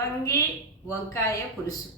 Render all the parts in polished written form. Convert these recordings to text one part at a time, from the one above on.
శివంగి వంకాయ పులుసు.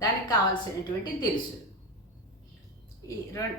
దానికి కావాల్సినటువంటి దినుసు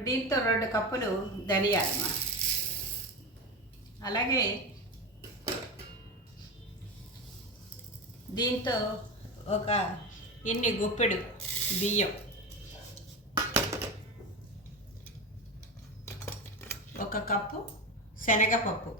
దీంతో 2 కప్పులు ధనియాలు, అలాగే దీంతో ఒక ఇన్ని గుప్పెడు బియ్యం, 1 కప్పు శనగపప్పు,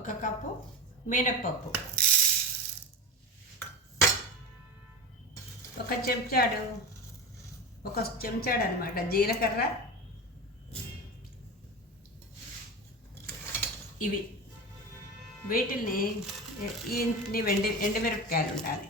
1 కప్పు మినప్పప్పు, 1 చెంచాడు అనమాట జీలకర్ర. ఇవి వీటిల్ని ఇంటిని ఎండుమిరపకాయలు ఉండాలి,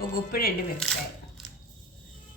1 గుప్పెడు ఎండుమిరపకాయలు.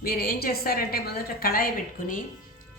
మీరు ఏం చేస్తారంటే మొదట కళాయి పెట్టుకుని,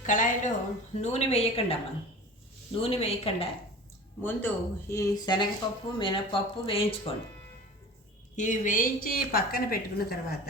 కళాయిలో నూనె వేయకుండా ముందు ఈ శనగపప్పు మినపప్పు వేయించుకోండి. ఇవి వేయించి పక్కన పెట్టుకున్న తర్వాత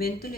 మెంతులు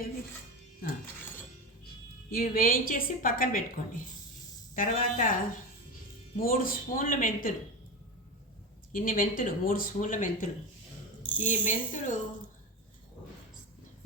ఇవి వేయించేసి పక్కన పెట్టుకోండి. తర్వాత 3 స్పూన్ల మెంతులు, 3 స్పూన్ల మెంతులు. ఈ మెంతులు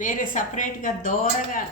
వేరే సపరేట్గా దోరగా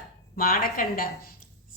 మాడకుండా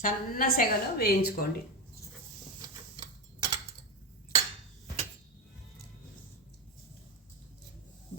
సన్న సెగలో వేయించుకోండి.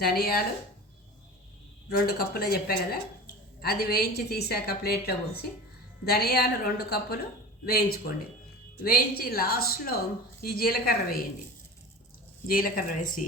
ధనియాలు 2 కప్పులు చెప్పా కదా, అది వేయించి తీసాక ప్లేట్లో పోసి ధనియాలు 2 కప్పులు వేయించుకోండి. వేయించి లాస్ట్లో ఈ జీలకర్ర వేయండి. జీలకర్ర వేసి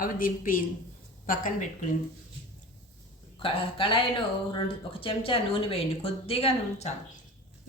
అవి దింపి పక్కన పెట్టుకుని కళాయిలో 1 చెంచా నూనె వేయండి, కొద్దిగా నూనె చాలు.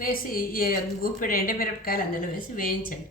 వేసి ఈ గుప్పెడు ఎండుమిరపకాయలు అందులో వేసి వేయించండి.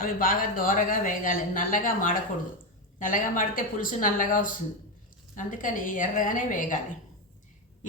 అవి బాగా దోరగా వేగాలి, నల్లగా మాడకూడదు. నల్లగా మాడితే పులుసు నల్లగా వస్తుంది, అందుకని ఎర్రగానే వేగాలి.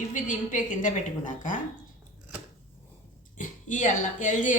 ఇవి దింపే కింద పెట్టుకున్నాక ఈ అల్లం ఎల్జీ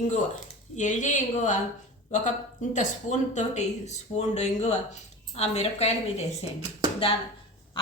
ఇంగువ 1 ఇంత స్పూన్ ఇంగువ ఆ మిరపకాయల మీద వేసేయండి.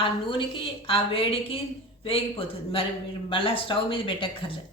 ఆ నూనెకి ఆ వేడికి వేగిపోతుంది, మరి మీరు మళ్ళీ స్టవ్ మీద పెట్టక్కర్లేదు.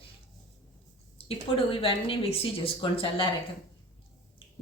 ఇప్పుడు ఇవన్నీ మిక్సీ చేసుకోండి. చల్లారాక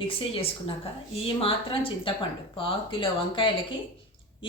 మిక్సీ చేసుకున్నాక ఈ మాత్రం చింతపండు, 1/2 కిలో వంకాయలకి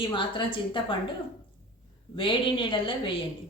ఈ మాత్రం చింతపండు వేడి నీళ్ళల్లో వేయండి.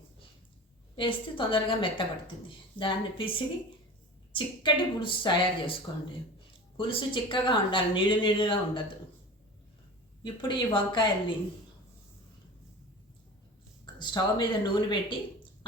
వేస్తే తొందరగా మెత్తపడుతుంది. దాన్ని పిసికి చిక్కటి పులుసు తయారు చేసుకోండి. పులుసు చిక్కగా ఉండాలి, నీళ్ళుగా ఉండదు. ఇప్పుడు ఈ వంకాయల్ని స్టవ్ మీద నూనె పెట్టి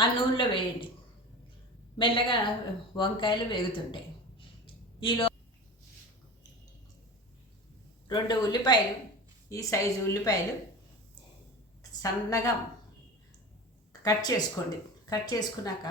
ఆ నూనెలో వేయండి. మెల్లగా వంకాయలు వేగుతుంటాయి. ఈలో 2 ఉల్లిపాయలు, ఈ సైజు ఉల్లిపాయలు సన్నగా కట్ చేసుకోండి. కట్ చేసుకున్నాక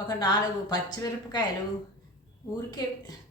4 పచ్చిమిరపకాయలు ఊరికే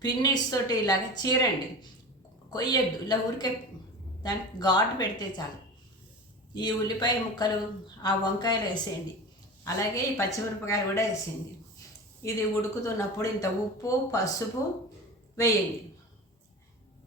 పిన్నీస్తోటి ఇలాగ చీరండి, కొయ్యద్దు. ఇలా ఊరికే దానికి ఘాటు పెడితే చాలు. ఈ ఉల్లిపాయ ముక్కలు ఆ వంకాయలు వేసేయండి, అలాగే ఈ పచ్చిమిరపకాయలు కూడా వేసేయండి. ఇది ఉడుకుతున్నప్పుడు ఇంత ఉప్పు పసుపు వేయండి.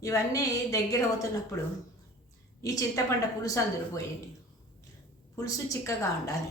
ఇవన్నీ దగ్గర అవుతున్నప్పుడు ఈ చింతపండు పులుసు అందులో పోయండి. పులుసు చిక్కగా ఉండాలి,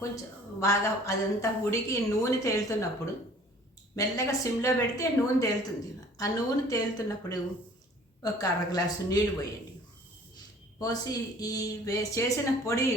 కొంచెం బాగా అదంతా ఉడికి నూనె తేలుతున్నప్పుడు మెల్లగా సిమ్లో పెడితే నూనె తేలుతుంది. ఆ నూనె తేలుతున్నప్పుడు 1 అర గ్లాసు నీళ్ళు పోయండి. పోసి ఈ చేసిన పొడి,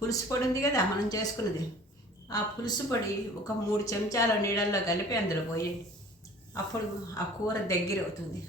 పులుసు పొడి ఉంది కదా మనం చేసుకున్నది, ఆ పులుసు పొడి 3 చెంచాల నీళ్ళల్లో కలిపి అందులో పోయండి. అప్పుడు ఆ కూర దగ్గర అవుతుంది.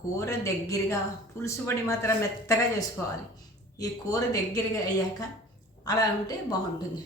కూర దగ్గరగా, పులుసు పొడి మాత్రం మెత్తగా చేసుకోవాలి. ఈ కూర దగ్గరగా అయ్యాక అలా ఉంటే బాగుంటుంది.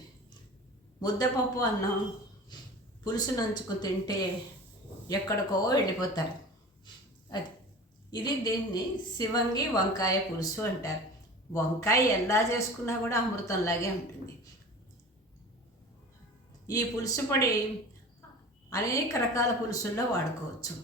ముద్దపప్పు అన్నం పులుసు నంచుకు తింటే ఎక్కడికో వెళ్ళిపోతారు. దీన్ని శివంగి వంకాయ పులుసు అంటారు. వంకాయ ఎలా చేసుకున్నా కూడా అమృతంలాగే ఉంటుంది. ఈ పులుసు పొడి అనేక రకాల పులుసుల్లో వాడుకోవచ్చు.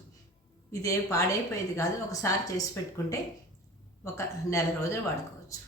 ఇదే పాడైపోయేది కాదు. ఒకసారి చేసి పెట్టుకుంటే 1 నెల రోజులు వాడుకోవచ్చు.